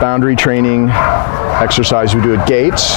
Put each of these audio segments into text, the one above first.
boundary training exercise we do at gates.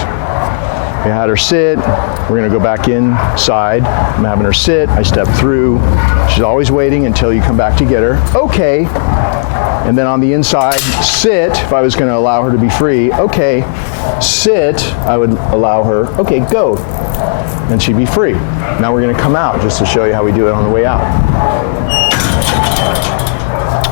We had her sit. We're going to go back inside. I'm having her sit. I step through. She's always waiting until you come back to get her. Okay. And then on the inside, sit. If I was going to allow her to be free, okay. Sit. I would allow her. Okay, go. And she'd be free. Now we're going to come out just to show you how we do it on the way out.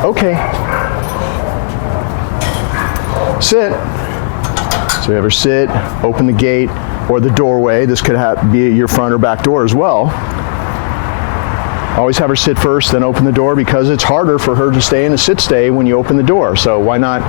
Okay. Sit. So you have her sit, open the gate or the doorway. This could be your front or back door as well. Always have her sit first, then open the door, because it's harder for her to stay in a sit-stay when you open the door. So why not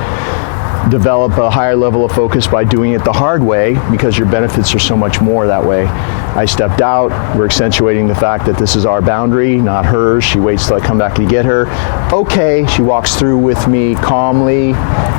develop a higher level of focus by doing it the hard way, because your benefits are so much more that way. I stepped out. We're accentuating the fact that this is our boundary, not hers. She waits till I come back to get her. Okay, she walks through with me calmly.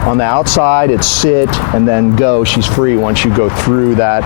On the outside, it's sit and then go. She's free once you go through that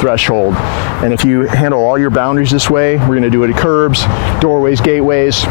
threshold. And if you handle all your boundaries this way, we're going to do it at curbs, doorways, gateways,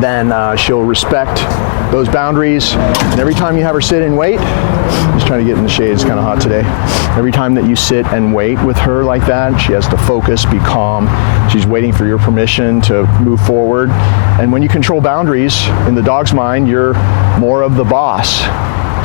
then she'll respect those boundaries. And every time you have her sit and wait, I'm just trying to get in the shade, it's kind of hot today. Every time that you sit and wait with her like that, she has to focus, be calm. She's waiting for your permission to move forward. And when you control boundaries, in the dog's mind, you're more of the boss.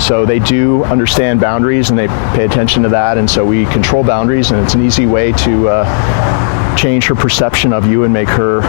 So they do understand boundaries and they pay attention to that, and so we control boundaries, and it's an easy way to change her perception of you and make her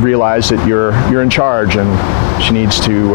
realize that you're in charge and she needs to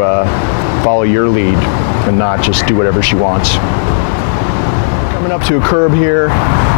follow your lead and not just do whatever she wants. Coming up to a curb here,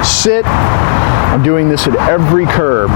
sit. I'm doing this at every curb.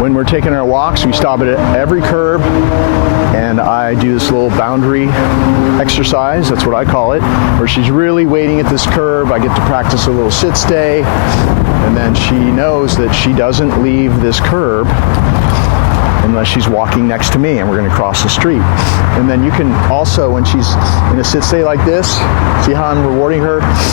When we're taking our walks, we stop at every curb, and I do this little boundary exercise, that's what I call it, where she's really waiting at this curb. I get to practice a little sit-stay, and then she knows that she doesn't leave this curb unless she's walking next to me and we're going to cross the street. And then you can also, when she's in a sit-stay like this, see how I'm rewarding her?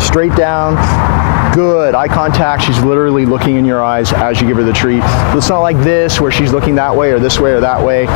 Straight down. Good. Eye contact. She's literally looking in your eyes as you give her the treat. So it's not like this where she's looking that way or this way or that way.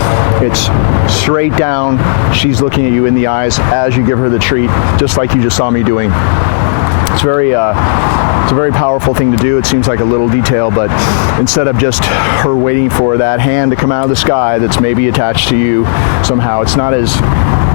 It's straight down. She's looking at you in the eyes as you give her the treat, just like you just saw me doing. It's a very powerful thing to do. It seems like a little detail, but instead of just her waiting for that hand to come out of the sky that's maybe attached to you somehow, it's not as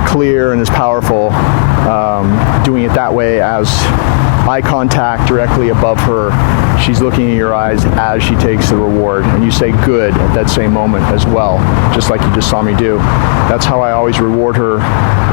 clear and as powerful doing it that way as eye contact directly above her. She's looking in your eyes as she takes the reward, and you say good at that same moment as well, just like you just saw me do. That's how I always reward her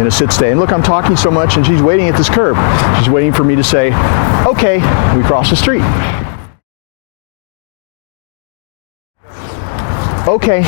in a sit-stay. And look, I'm talking so much and she's waiting at this curb. She's waiting for me to say, okay, we cross the street. Okay,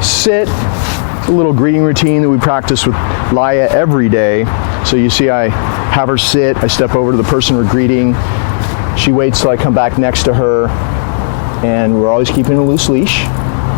sit. It's a little greeting routine that we practice with Laia every day. So you see I have her sit, I step over to the person we're greeting. She waits till I come back next to her, and we're always keeping a loose leash.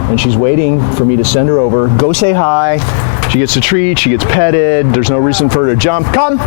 And she's waiting for me to send her over. Go say hi. She gets a treat, she gets petted. There's no reason for her to jump. Come!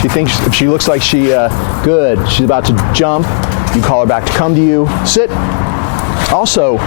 She thinks, if she looks like good, she's about to jump, you call her back to come to you. Sit. Also,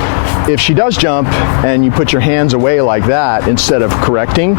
if she does jump and you put your hands away like that instead of correcting,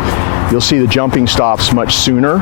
you'll see the jumping stops much sooner,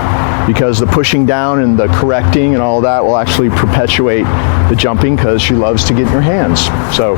because the pushing down and the correcting and all of that will actually perpetuate the jumping, because she loves to get in your hands. So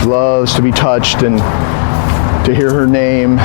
she loves to be touched and to hear her name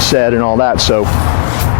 said and all that. So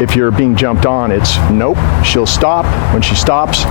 if you're being jumped on, it's nope. She'll stop. When she stops,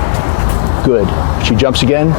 good. If she jumps again,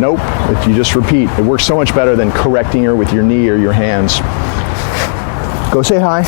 nope. If you just repeat, it works so much better than correcting her with your knee or your hands. Go say hi.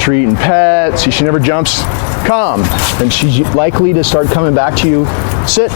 Treat and pet. See, she never jumps. Come. And she's likely to start coming back to you. Sit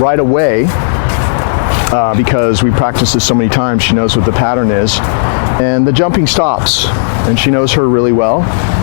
right away, because we practice this so many times. She knows what the pattern is. And the jumping stops. And she knows her really well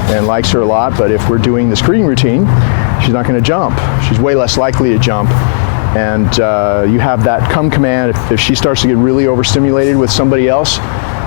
and likes her a lot. But if we're doing this greeting routine, she's not going to jump. She's way less likely to jump. And you have that come command. If she starts to get really overstimulated with somebody else,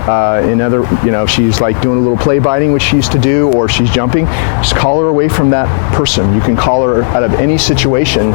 if she's like doing a little play biting, which she used to do, or she's jumping, just call her away from that person. You can call her out of any situation.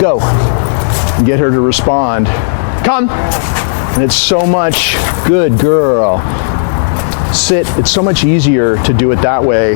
Go. And get her to respond. Come. And it's so much, good girl. Sit. It's so much easier to do it that way.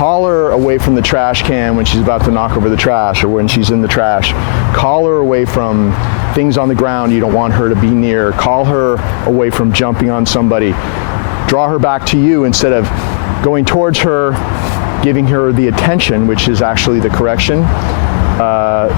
Call her away from the trash can when she's about to knock over the trash or when she's in the trash. Call her away from things on the ground you don't want her to be near. Call her away from jumping on somebody. Draw her back to you instead of going towards her, giving her the attention, which is actually the correction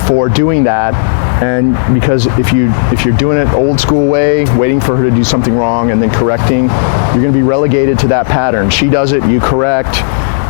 for doing that. And because if you're doing it old school way, waiting for her to do something wrong and then correcting, you're going to be relegated to that pattern. She does it, you correct.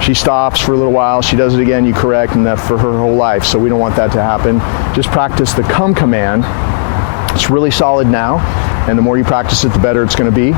She stops for a little while, she does it again, you correct, and that's for her whole life. So we don't want that to happen. Just practice the come command. It's really solid now, and the more you practice it, the better it's going to be.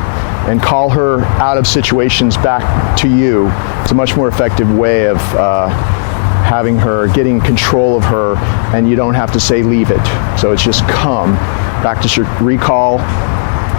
And call her out of situations back to you. It's a much more effective way of having her, getting control of her, and you don't have to say leave it. So it's just come. Practice your recall.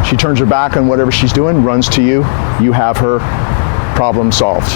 She turns her back on whatever she's doing, runs to you. You have her. Problem solved.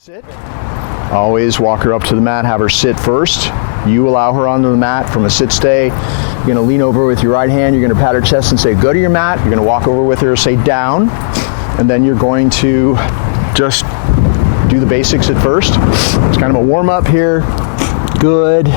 Sit. Always walk her up to the mat, have her sit first. You allow her onto the mat from a sit stay. You're going to lean over with your right hand. You're going to pat her chest and say, go to your mat. You're going to walk over with her, say down. And then you're going to just do the basics at first. It's kind of a warm up here. Good.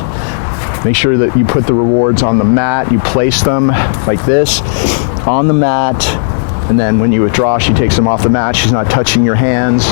Make sure that you put the rewards on the mat. You place them like this on the mat. And then when you withdraw, she takes them off the mat. She's not touching your hands.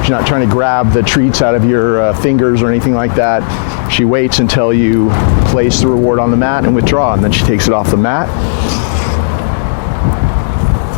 She's not trying to grab the treats out of your fingers or anything like that. She waits until you place the reward on the mat and withdraw, and then she takes it off the mat.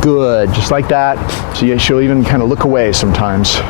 Good, just like that. So she'll even kind of look away sometimes,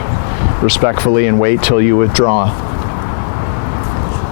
respectfully, and wait till you withdraw.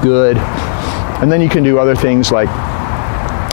Good. And then you can do other things like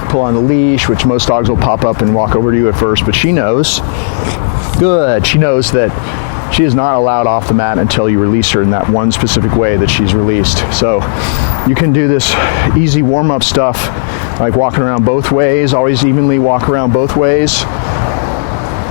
pull on the leash, which most dogs will pop up and walk over to you at first, but she knows. Good, she knows that she is not allowed off the mat until you release her in that one specific way that she's released. So you can do this easy warm-up stuff, like walking around both ways, always evenly walk around both ways.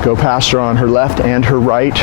Go past her on her left and her right.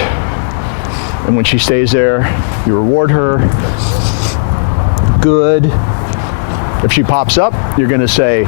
And when she stays there, you reward her. Good. If she pops up, you're going to say,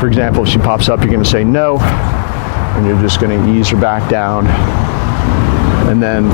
for example, if she pops up, you're going to say no, and you're just going to ease her back down. And then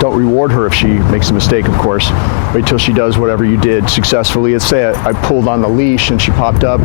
don't reward her if she makes a mistake, of course. Wait till she does whatever you did successfully. Let's say I pulled on the leash and she popped up.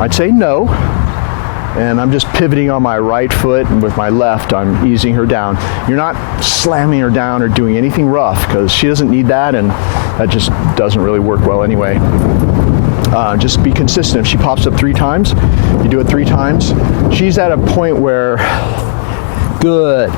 I'd say no. And I'm just pivoting on my right foot, and with my left, I'm easing her down. You're not slamming her down or doing anything rough, because she doesn't need that, and that just doesn't really work well anyway. Just be consistent. If she pops up 3 times, you do it 3 times. She's at a point where, good,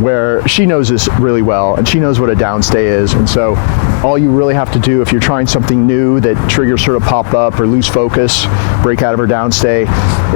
where she knows this really well, and she knows what a downstay is. And so all you really have to do if you're trying something new that triggers her to pop up or lose focus, break out of her downstay,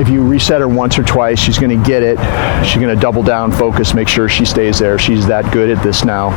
if you reset her once or twice, she's going to get it. She's going to double down, focus, make sure she stays there. She's that good at this now.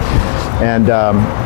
And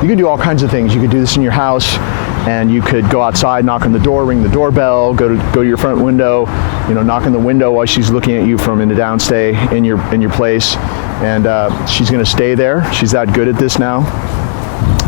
you can do all kinds of things. You could do this in your house, and you could go outside, knock on the door, ring the doorbell, go to your front window, knock on the window while she's looking at you from in the downstay in your place. And she's going to stay there. She's that good at this now.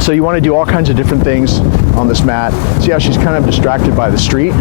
So you want to do all kinds of different things on this mat. See how she's kind of distracted by the street?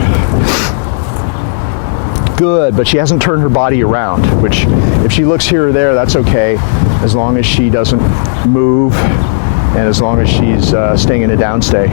Good, but she hasn't turned her body around, which if she looks here or there, that's okay, as long as she doesn't move and as long as she's staying in a downstay.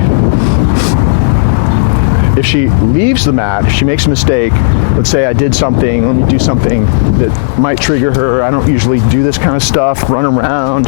If she leaves the mat, if she makes a mistake, let's say I did something, let me do something that might trigger her. I don't usually do this kind of stuff, run around,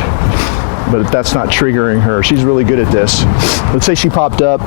but that's not triggering her. She's really good at this. Let's say she popped up,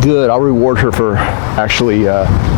good, I'll reward her for actually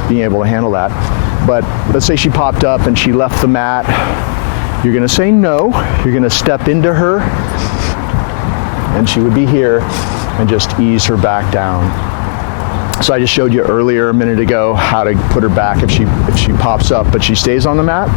being able to handle that. But let's say she popped up and she left the mat, you're gonna say no, you're gonna step into her, and she would be here, and just ease her back down. So I just showed you earlier a minute ago how to put her back if she pops up, but she stays on the mat.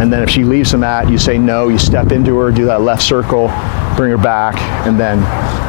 And then if she leaves the mat, you say no, you step into her, do that left circle, bring her back, and then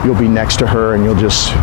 you'll be next to her and you'll just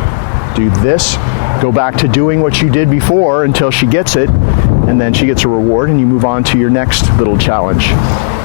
do this. Go back to doing what you did before until she gets it, and then she gets a reward and you move on to your next little challenge.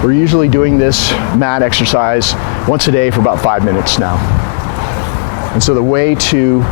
We're usually doing this mat exercise once a day for about 5 minutes now. And so the way to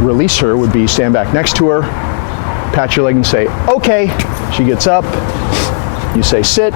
release her would be stand back next to her, pat your leg and say, okay. She gets up, you say sit,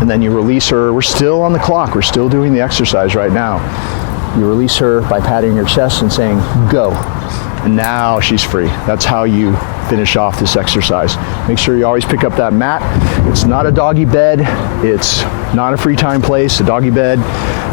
And then you release her. We're still on the clock. We're still doing the exercise right now. You release her by patting her chest and saying, go. And now she's free. That's how you finish off this exercise. Make sure you always pick up that mat. It's not a doggy bed. It's not a free time place, a doggy bed.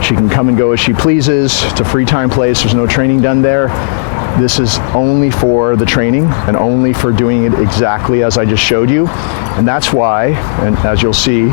She can come and go as she pleases. It's a free time place. There's no training done there. This is only for the training and only for doing it exactly as I just showed you. And that's why, and as you'll see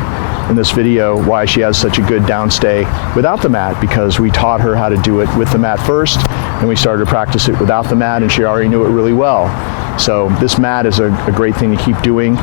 in this video, why she has such a good downstay without the mat, because we taught her how to do it with the mat first, and we started to practice it without the mat, and she already knew it really well. So this mat is a great thing to keep doing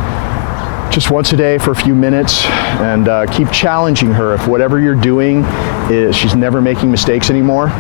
just once a day for a few minutes, and keep challenging her. If whatever you're doing is she's never making mistakes anymore,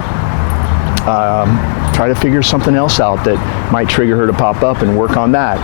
try to figure something else out that might trigger her to pop up and work on that.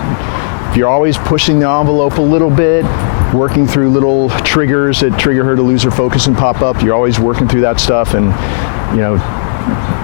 If you're always pushing the envelope a little bit, working through little triggers that trigger her to lose her focus and pop up, you're always working through that stuff and, you know,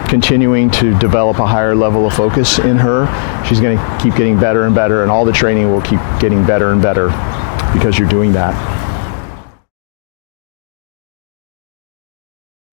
continuing to develop a higher level of focus in her, she's going to keep getting better and better, and all the training will keep getting better and better because you're doing that.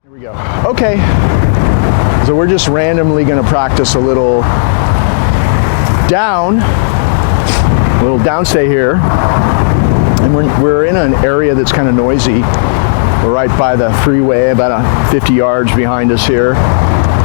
Here we go. Okay, so we're just randomly going to practice a little downstay here, and we're in an area that's kind of noisy. We're right by the freeway, about 50 yards behind us here.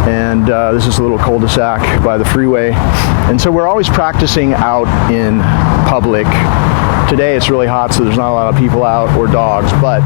And this is a little cul-de-sac by the freeway. And so we're always practicing out in public. Today it's really hot, so there's not a lot of people out or dogs, but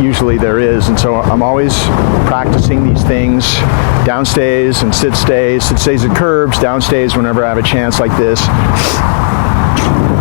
usually there is. And so I'm always practicing these things, downstays and sit stays at curbs, downstays whenever I have a chance like this.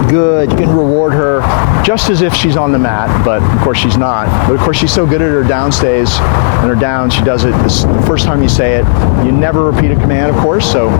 Good. You can reward her just as if she's on the mat, but of course she's not. But of course she's so good at her downstays and her down, she does it the first time you say it. You never repeat a command, of course, so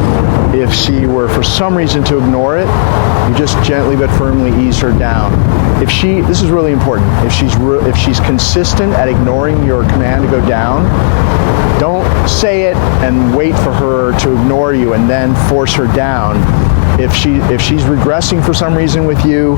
if she were for some reason to ignore it, you just gently but firmly ease her down. This is really important, if she's consistent at ignoring your command to go down, don't say it and wait for her to ignore you and then force her down. If she's regressing for some reason with you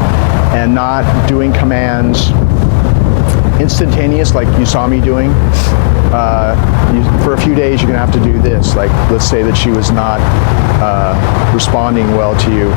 and not doing commands instantaneous like you saw me doing, for a few days you're going to have to do this. Like, let's say that she was not responding well to you.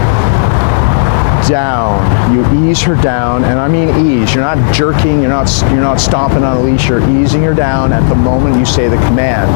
Down. You ease her down, and I mean ease. You're not jerking, you're not stomping on a leash, you're easing her down at the moment you say the command.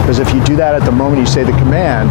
Because if you do that at the moment you say the command,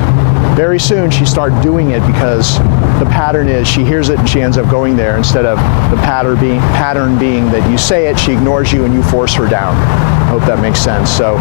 very soon she starts doing it, because the pattern is she hears it and she ends up going there, instead of the pattern being that you say it, she ignores you, and you force her down. I hope that makes sense. So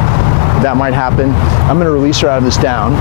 that might happen. I'm going to release her out of this down.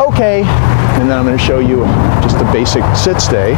Okay. And then I'm going to show you just a basic sit stay.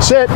Sit.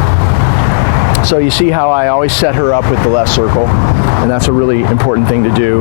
So you see how I always set her up with the left circle, and that's a really important thing to do.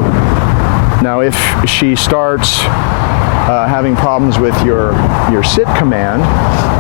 Now if she starts having problems with your sit command,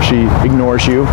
she ignores you,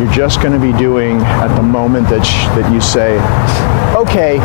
you're just going to be doing at the moment that you say, okay,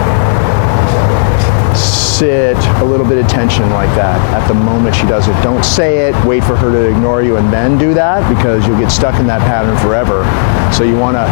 sit, a little bit of tension like that at the moment she does it. Don't say it, wait for her to ignore you and then do that, because you'll get stuck in that pattern forever. So you want to,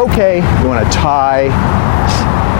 okay, you want to tie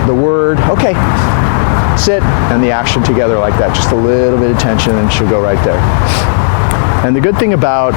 the word, okay, sit, and the action together like that. Just a little bit of tension and she'll go right there. And the good thing about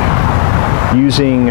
using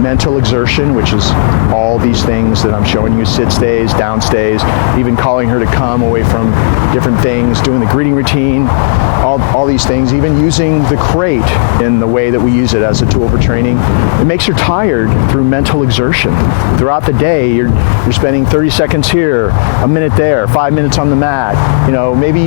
mental exertion, which is all these things that I'm showing you, sit stays, down stays, even calling her to come away from different things, doing the greeting routine, all these things, even using the crate in the way that we use it as a tool for training, it makes her tired through mental exertion. Throughout the day, you're spending 30 seconds here, a minute there, 5 minutes on the mat. You know, maybe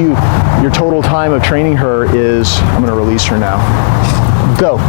your total time of training her is, I'm going to release her now. Go.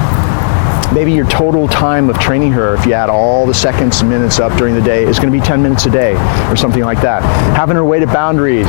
Maybe your total time of training her, if you add all the seconds and minutes up during the day, is going to be 10 minutes a day or something like that. Having her weighted boundaries,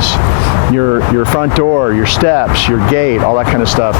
your front door, your steps, your gate, all that kind of stuff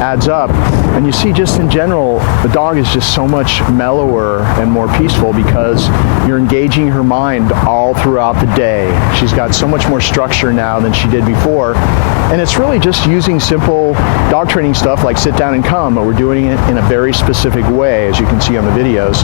adds up. And you see just in general, the dog is just so much mellower and more peaceful because you're engaging her mind all throughout the day. She's got so much more structure now than she did before. And it's really just using simple dog training stuff like sit down and come, but we're doing it in a very specific way, as you can see on the videos.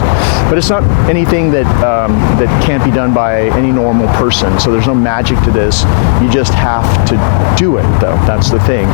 But it's not anything that that can't be done by any normal person. So there's no magic to this. You just have to do it, though. That's the thing.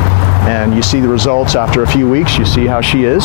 And you see the results after a few weeks. You see how she is,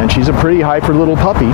and she's a pretty hyper little puppy.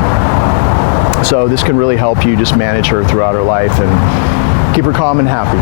So this can really help you just manage her throughout her life and keep her calm and happy.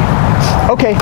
Okay.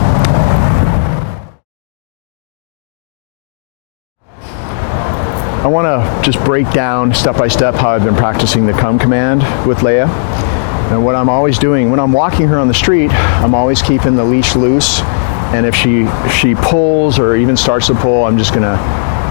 I want to just break down step by step how I've been practicing the come command with Laia. And what I'm always doing, when I'm walking her on the street, I'm always keeping the leash loose. And if she pulls or even starts to pull, I'm just going to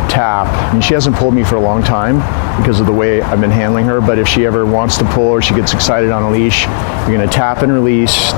tap. And she hasn't pulled me for a long time because of the way I've been handling her. But if she ever wants to pull or she gets excited on a leash, you're going to tap and release,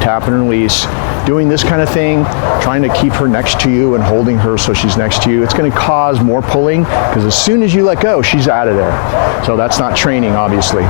doing this kind of thing, trying to keep her next to you and holding her so she's next to you. It's going to cause more pulling because as soon as you let go, she's out of there. So that's not training, obviously.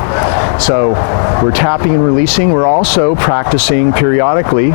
So we're tapping and releasing. We're also practicing periodically.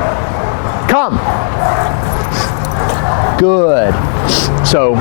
Come. Good. So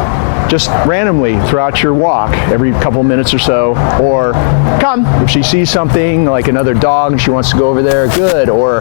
just randomly throughout your walk, every couple minutes or so, or come. If she sees something like another dog and she wants to go over there, good. Or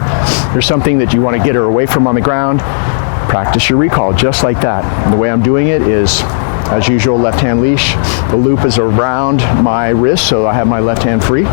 there's something that you want to get her away from on the ground, practice your recall just like that. And the way I'm doing it is, as usual, left hand leash. The loop is around my wrist, so I have my left hand free.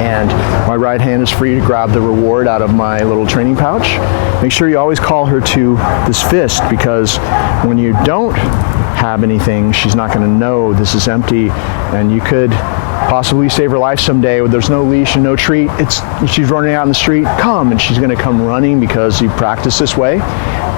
And my right hand is free to grab the reward out of my little training pouch. Make sure you always call her to this fist, because when you don't have anything, she's not going to know this is empty, and you could possibly save her life someday when there's no leash and no treat. She's running out in the street, come, and she's going to come running because you practice this way,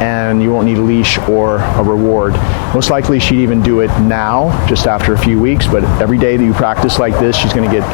and you won't need a leash or a reward. Most likely she'd even do it now, just after a few weeks, but every day that you practice like this, she's going to get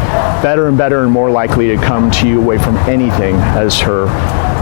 better and better and more likely to come to you away from anything as her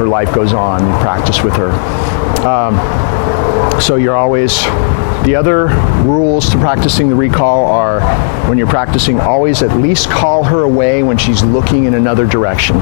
life goes on. You practice with her. So you're always, the other rules to practicing the recall are, when you're practicing, always at least call her away when she's looking in another direction,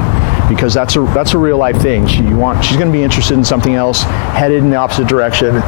because that's a real life thing. She's going to be interested in something else, headed in the opposite direction,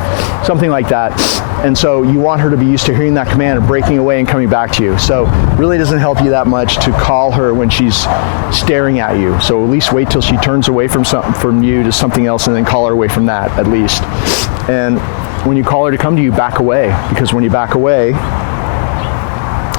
something like that. And so you want her to be used to hearing that command and breaking away and coming back to you. So it really doesn't help you that much to call her when she's staring at you. So at least wait till she turns away from you to something else, and then call her away from that at least. And when you call her to come to you, back away, because when you back away,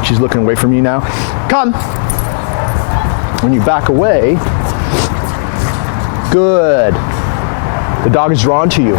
she's looking away from you now. Come. When you back away, good. The dog is drawn to you.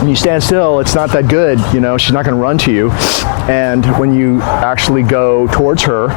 When you stand still, it's not that good, she's not going to run to you. And when you actually go towards her,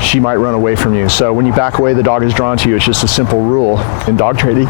she might run away from you. So when you back away, the dog is drawn to you. It's just a simple rule in dog training.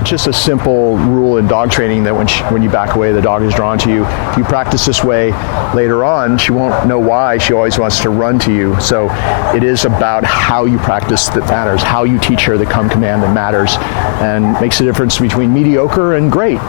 It's just a simple rule in dog training that when you back away, the dog is drawn to you. If you practice this way later on, she won't know why. She always wants to run to you. So it is about how you practice that matters, how you teach her the come command that matters, and makes a difference between mediocre and great.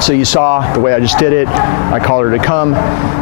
So you saw the way I just did it. I called her to come.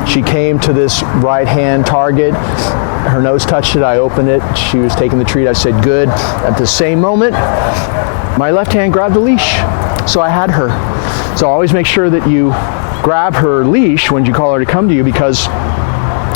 She came to this right hand target. Her nose touched it. I opened it. She was taking the treat. I said, good. At the same moment, my left hand grabbed the leash. So I had her. So always make sure that you grab her leash when you call her to come to you, because,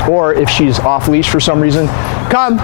or if she's off leash for some reason, come.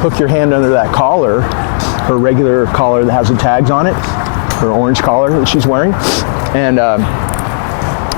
Hook your hand under that collar, her regular collar that has the tags on it, her orange collar that she's wearing, and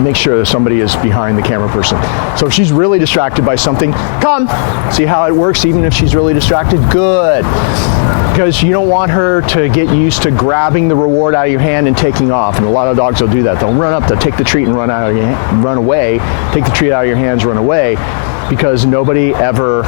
make sure that somebody is behind the camera person. So if she's really distracted by something, come. See how it works even if she's really distracted? Good. Because you don't want her to get used to grabbing the reward out of your hand and taking off. And a lot of dogs will do that. They'll run up, they'll take the treat and run away, take the treat out of your hands, run away, because nobody ever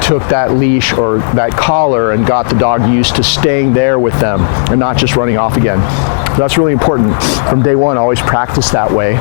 took that leash or that collar and got the dog used to staying there with them and not just running off again. So that's really important. From day one, always practice that way,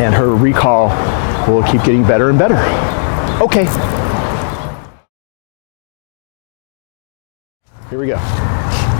and her recall will keep getting better and better. Okay. Here we go.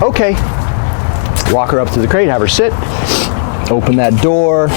Okay. walk her up to the crate, have her sit, open that door,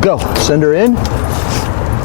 go. Send her in.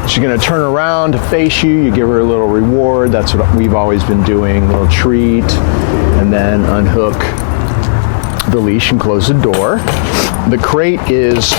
She's going to turn around to face you. You give her a little reward. That's what we've always been doing, a little treat, and then unhook the leash and close the door. The crate is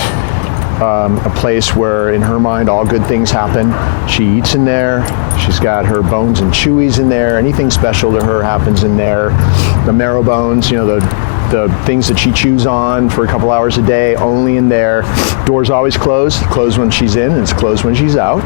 a place where, in her mind, all good things happen. She eats in there. She's got her bones and chewies in there. Anything special to her happens in there. The marrow bones, the things that she chews on for a couple hours a day, only in there. Door's always closed. Closed when she's in, and it's closed when she's out.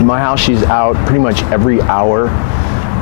In my house, she's out pretty much every hour,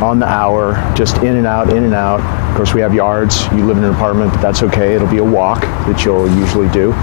on the hour, just in and out, in and out. Of course, we have yards. You live in an apartment, but that's okay. It'll be a walk that you'll usually do.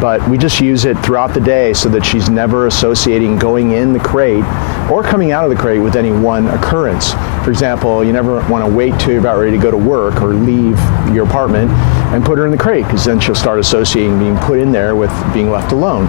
But we just use it throughout the day so that she's never associating going in the crate or coming out of the crate with any one occurrence. For example, you never want to wait till you're about ready to go to work or leave your apartment and put her in the crate, because then she'll start associating being put in there with being left alone.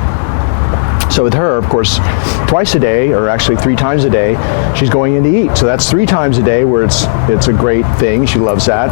So with her, of course, twice a day, or actually 3 times a day, she's going in to eat. So that's 3 times a day where it's a great thing. She loves that.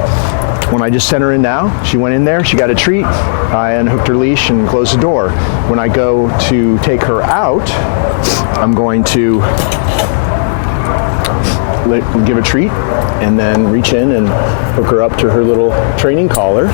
When I just sent her in now, she went in there, she got a treat. I unhooked her leash and closed the door. When I go to take her out, I'm going to give a treat and then reach in and hook her up to her little training collar.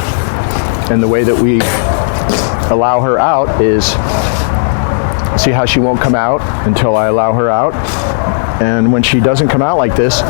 And the way that we allow her out is, see how she won't come out until I allow her out? And when she doesn't come out like this,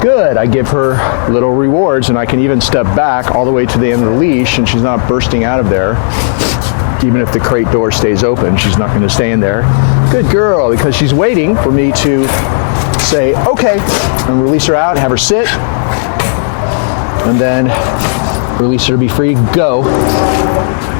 good, I give her little rewards, and I can even step back all the way to the end of the leash and she's not bursting out of there. Even if the crate door stays open, she's not going to stay in there. Good girl, because she's waiting for me to say, okay, and release her out, have her sit, and then release her to be free, go.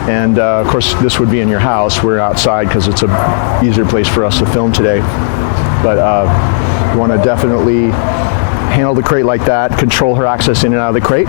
And of course, this would be in your house. We're outside because it's a easier place for us to film today. But you want to definitely handle the crate like that, control her access in and out of the crate,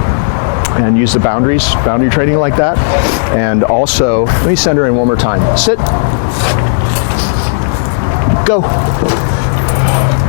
and use the boundary training like that. And also, let me send her in one more time. Sit. Go.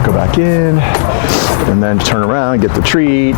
Go back in, and then turn around, get the treat.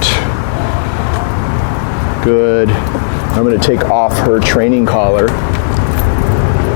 Good. I'm going to take off her training collar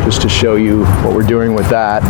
just to show you what we're doing with that.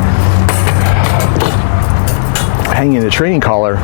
Hanging the training collar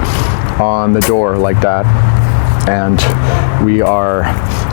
on the door like that, and we are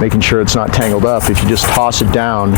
making sure it's not tangled up. If you just toss it down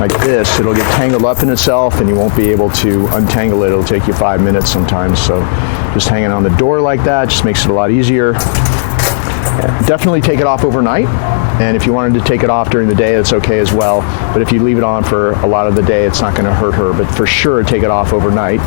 like this, it'll get tangled up in itself and you won't be able to untangle it. It'll take you 5 minutes sometimes. So just hanging on the door like that just makes it a lot easier. Definitely take it off overnight. And if you wanted to take it off during the day, that's okay as well. But if you leave it on for a lot of the day, it's not going to hurt her. But for sure, take it off overnight.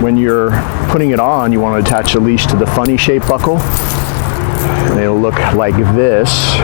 When you're putting it on, you want to attach the leash to the funny shape buckle. And it'll look like this.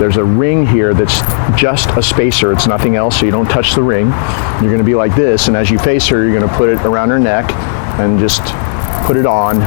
There's a ring here that's just a spacer. It's nothing else, so you don't touch the ring. You're going to be like this. And as you face her, you're going to put it around her neck and just put it on.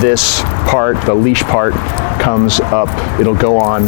This part, the leash part, comes up. It'll go on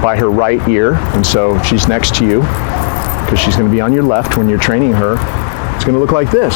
by her right ear, and so she's next to you because she's going to be on your left when you're training her. It's going to look like this.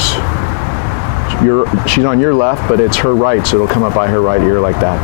She's on your left, but it's her right, so it'll come up by her right ear like that.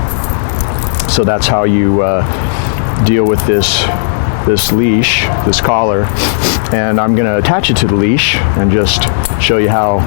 So that's how you deal with this leash, this collar. And I'm going to attach it to the leash and just show you how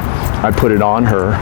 I put it on her.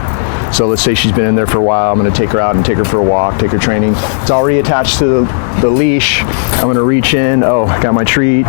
So let's say she's been in there for a while. I'm going to take her out and take her for a walk, take her training. It's already attached to the leash. I'm going to reach in. Oh, I got my treat.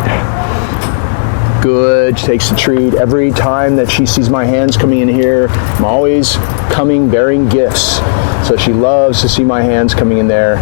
Good. She takes the treat. Every time that she sees my hands coming in here, I'm always coming bearing gifts. So she loves to see my hands coming in there.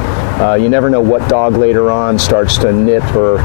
You never know what dog later on starts to nip or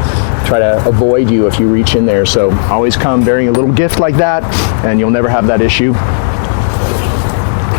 try to avoid you if you reach in there. So always come bearing a little gift like that, and you'll never have that issue.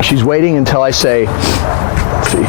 She's waiting until I say, let's see,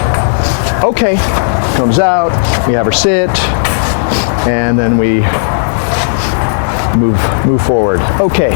okay, comes out, we have her sit, and then we move forward. Okay,